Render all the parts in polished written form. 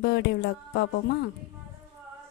Birthday vlog பார்ப்போமா?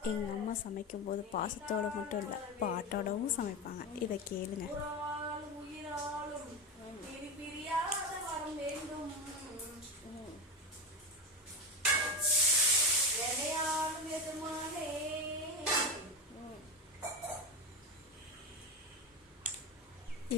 எங்கள் அம்மா சமைக்கும்போது பாசத்தோடு மட்டும் இல்லை, பாட்டோடவும் சமைப்பாங்க. இதை கேளுங்க.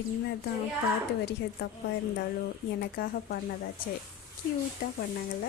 என்னதான் பாட்டு வரிகள் தப்பாக இருந்தாலும் எனக்காக பாடினதாச்சே, க்யூட்டாக பண்ணாங்கல்ல.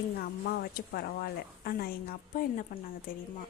எங்கள் அம்மா வச்சு பரவாயில்ல. ஆனால் எங்கள் அப்பா என்ன பண்ணாங்க தெரியுமா?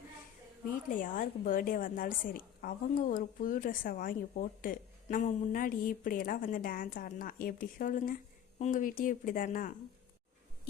வீட்டில் யாருக்கு பர்த்டே வந்தாலும் சரி, அவங்க ஒரு புது ட்ரெஸ்ஸை வாங்கி போட்டு நம்ம முன்னாடி இப்படியெல்லாம் வந்து டான்ஸ் ஆடினா எப்படி சொல்லுங்கள்? உங்கள் வீட்டையும் இப்படி தானா?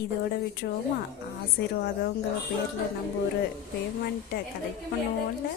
இதோட விட்டுருவோமா? ஆசீர்வாதங்கிற பேரில் நம்ம ஒரு பேமெண்ட்டை கலெக்ட் பண்ணுவோம்ல.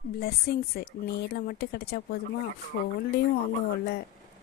பிளெஸ்ஸிங்ஸு நேரில் மட்டும் கிடைச்சா போதுமா? ஃபோன்லேயும் வாங்குவோம்ல.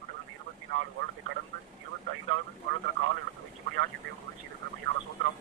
24 வருடத்தை கடந்து 25வது வருடத்தில் கால எடுத்து வைக்கும்படியாக தேவன் முயற்சி இருக்கிறபடியான சூத்திரம்.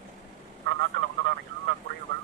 பல நாட்களில் வந்ததான எல்லா குறைவுகள்,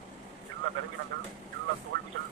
எல்லா பலவீனங்கள், எல்லா தோல்விகள்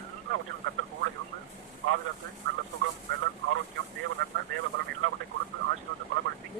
எல்லாவற்றிலும் கத்தர் கூட இருந்து பாதுகாத்து நல்ல சுகம், வெள்ளம், ஆரோக்கியம், தேவ நன்மை, தேவ பலன் எல்லாவற்றையும் கொடுத்து ஆசீர்வாதத்தை பலப்படுத்தி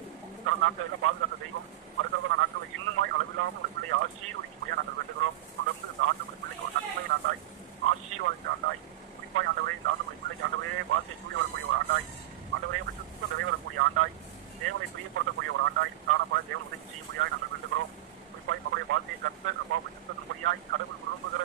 பல நாட்களில் பாதுகாத்த தெய்வம் அடுத்த நாட்களில் இன்னுமாய் அளவில்லாமல் ஒரு பிள்ளையை ஆசீர்வதிக்கும்படியாக நாங்கள் வேண்டுகிறோம். தொடர்ந்து இந்த ஆண்டு பிள்ளைக்கு ஒரு நன்மை ஆண்டாய், ஆசீர்வாதித்த ஆண்டாய், குறிப்பாய் ஆண்டவரே இந்த ஆண்டு பிள்ளைக்கு ஆண்டவரே வார்த்தை கூடி வரக்கூடிய ஒரு ஆண்டாய், ஆண்டவரே சுத்தம் நிறைவேறக்கூடிய ஆண்டாய், தேவனை பிரியப்படுத்தக்கூடிய ஒரு ஆண்டாய் காணப்பட தேவன் உதவி செய்யும்படியாய் நாங்கள் வேண்டுகிறோம். குறிப்பாய் நம்முடைய வார்த்தையை கத்த அப்பாவுடைய சுத்தத்தின்படியாய் கடவுள் விரும்புகிற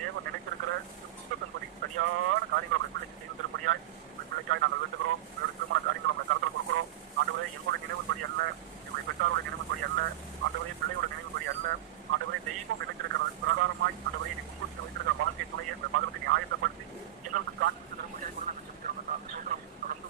தேவன் நினைத்திருக்கிற சுத்தத்தின்படி சரியான காரியங்களை பிள்ளைக்கு செய்து தரும்படியாய் பிள்ளைக்காய் நாங்கள் வேண்டுகிறோம். திருமண காரியங்கள் நம்ம கருத்தில் கொடுக்கிறோம். ஆண்டவரே எங்களுடைய நினைவுபடி அல்ல, எங்களுடைய பெற்றாருடைய நினைவுபடி அல்ல, ஆண்டவரே பிள்ளையோட நினைவுபடி அல்ல, ஆண்டவரே தெய்வம் நினைத்திருக்கிறது பிரகாரமாய் ஆண்டவரே நீ உங்களுக்கு வைத்திருக்கிற வாழ்க்கை துணையை இந்த மகனுக்கு நீ ஆயத்தப்படுத்தி எங்களுக்கு காண்பித்து தரும்படியாய் கூட நாங்கள் செலுத்திறோம். அந்த சூத்திரம் தொடர்ந்து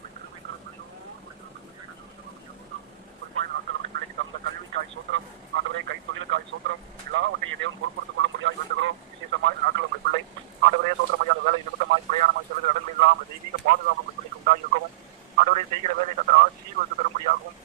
பிள்ளைக்கு தந்த கல்விக்காய் சூத்திரம், ஆண்டவரே கை தொழிலுக்காய் சூத்திரம், எல்லாவற்றையும் தேவன் பொறுப்படுத்திக் கொள்ளும்படியாய் வேண்டுகிறோம். விசேஷமாய் நாட்கள் பிள்ளை ஆண்டவரே சோத்திரமையான வேலை நிமித்தமாய் பிரயாணமாய் செல்கிற இடங்கள் இல்லாமல் தெய்வீக பாதுகாப்பு பிள்ளைக்கு உண்டாயிருக்கவும், ஆண்டவரே செய்கிற வேலை கத்தர் ஆசீர்வதித்து தரும்படியாகவும்,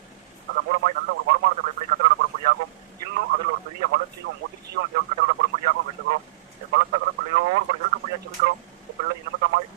அதன் மூலமாய் நல்ல ஒரு வருமானத்தை பிள்ளை கட்டப்படப்படும்படியாகவும், இன்னும் அதில் ஒரு பெரிய வளர்ச்சியும் முதிர்ச்சியும் தேவன் கட்டப்படப்படும்படியாகவும் வேண்டுகிறோம். பலத்தகர பிள்ளையோடு கூட இருக்கும்படியாக சொல்கிறோம். இந்த பிள்ளை நிமித்தமாய்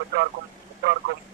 பெற்றாருக்கும்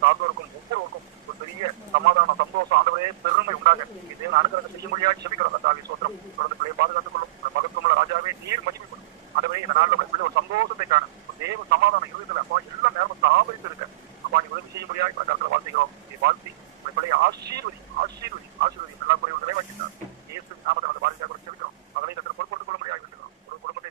சார்ந்தோருக்கும் ஒவ்வொருவருக்கும் ஒரு பெரிய சமாதானம், சந்தோஷம், ஆண்டவரே பெருமை உண்டாக தேவன் அனுகிரகம் செய்ய முடியாது செபிக்கிறோம். கர்த்தாவே சோத்திரம். தொடர்ந்து பிள்ளையை பாதுகாத்துக் கொள்ளும். மகத்துவமுள்ள ராஜாவே நீர் மகிமைப்படும். ஆண்டவரே இந்த நாளில் பிள்ளை ஒரு சந்தோஷத்தை காண ஒரு தேவ சமாதானம் இருதயத்தில் அப்பா எல்லா நேரமும் தாபரித்து இருக்க அப்பா நீ உதவி செய்ய முடியாது கருத்தில் வாழ்த்துகிறோம். நீ வாழ்த்தி பிள்ளையை ஆசீர்வதி ஆசீர்வதி ஆசீர்வதி எல்லா குறையும் நிறைவாக்கிட்டார். இயேசு நாமத்தில் அந்த பாதிக்காக கூட செபிக்கிறோம். மகளை கத்திர பொறுப்படுத்திக் கொள்ள முடியாது வேண்டுகிறோம். ஒரு குடும்பத்தை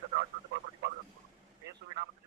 கத்திர ஆசீர்வதித்து பலப்படுத்தி பாதுகாத்துக் கொள்ளும். இயேசுவின் நாமத்தில்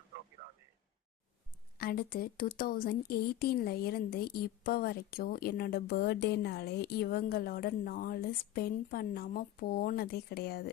அடுத்து 2018 இருந்து இப்போ வரைக்கும் என்னோட பர்த்டேனாலே இவங்களோட நாள் ஸ்பெண்ட் பண்ணாமல் போனதே கிடையாது.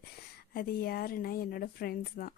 அது யாருன்னா என்னோடய ஃப்ரெண்ட்ஸ் தான்.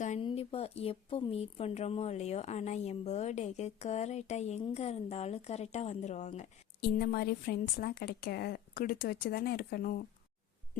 கண்டிப்பாக எப்போ மீட் பண்ணுறோமோ இல்லையோ, ஆனால் என் பர்த்டேக்கு கரெக்டாக எங்கே இருந்தாலும் கரெக்டாக வந்துடுவாங்க. இந்த மாதிரி ஃப்ரெண்ட்ஸ்லாம் கிடைக்க கொடுத்து வச்சு தானே இருக்கணும்.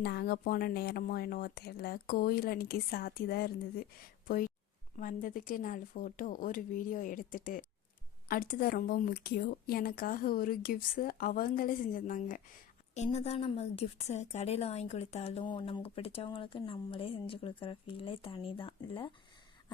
நாங்கள் போன நேரமோ என்னவோ தெரியல, கோயில் அன்றைக்கி சாத்தி தான் இருந்தது. போய் வந்ததுக்கு 4 ஃபோட்டோ ஒரு வீடியோ எடுத்துட்டு அடுத்ததான் ரொம்ப முக்கியம், எனக்காக ஒரு கிஃப்ட்ஸு அவங்களே செஞ்சுருந்தாங்க. என்ன தான் நம்ம கிஃப்ட்ஸை கடையில் வாங்கி கொடுத்தாலும் நமக்கு பிடிச்சவங்களுக்கு நம்மளே செஞ்சு கொடுக்குற ஃபீலே தனி தான் இல்லை?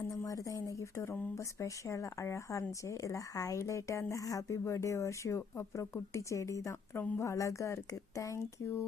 அந்த மாதிரி தான் இந்த கிஃப்ட்டு ரொம்ப ஸ்பெஷலாக அழகாக இருந்துச்சு. இதில் ஹைலைட்டு அந்த ஹாப்பி பர்த்டே வர்ஷூ, அப்புறம் குட்டி செடி தான் ரொம்ப அழகாக இருக்குது. தேங்க்யூ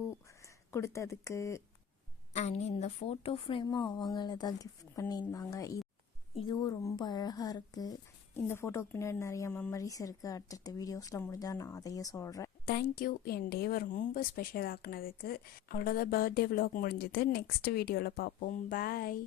கொடுத்ததுக்கு. அண்ட் இந்த ஃபோட்டோ ஃப்ரேமும் அவங்கள தான் கிஃப்ட் பண்ணியிருந்தாங்க. இதுவும் ரொம்ப அழகாக இருக்குது. இந்த ஃபோட்டோக்கு பின்னாடி நிறைய மெமரிஸ் இருக்குது. அடுத்தடுத்த வீடியோஸில் முடிஞ்சால் நான் அதையே சொல்கிறேன். தேங்க்யூ என் டேவை ரொம்ப ஸ்பெஷல் ஆக்குனதுக்கு. அவ்வளோதான், பர்த்டே விலாக் முடிஞ்சது. நெக்ஸ்ட் வீடியோவில் பார்ப்போம். பாய்.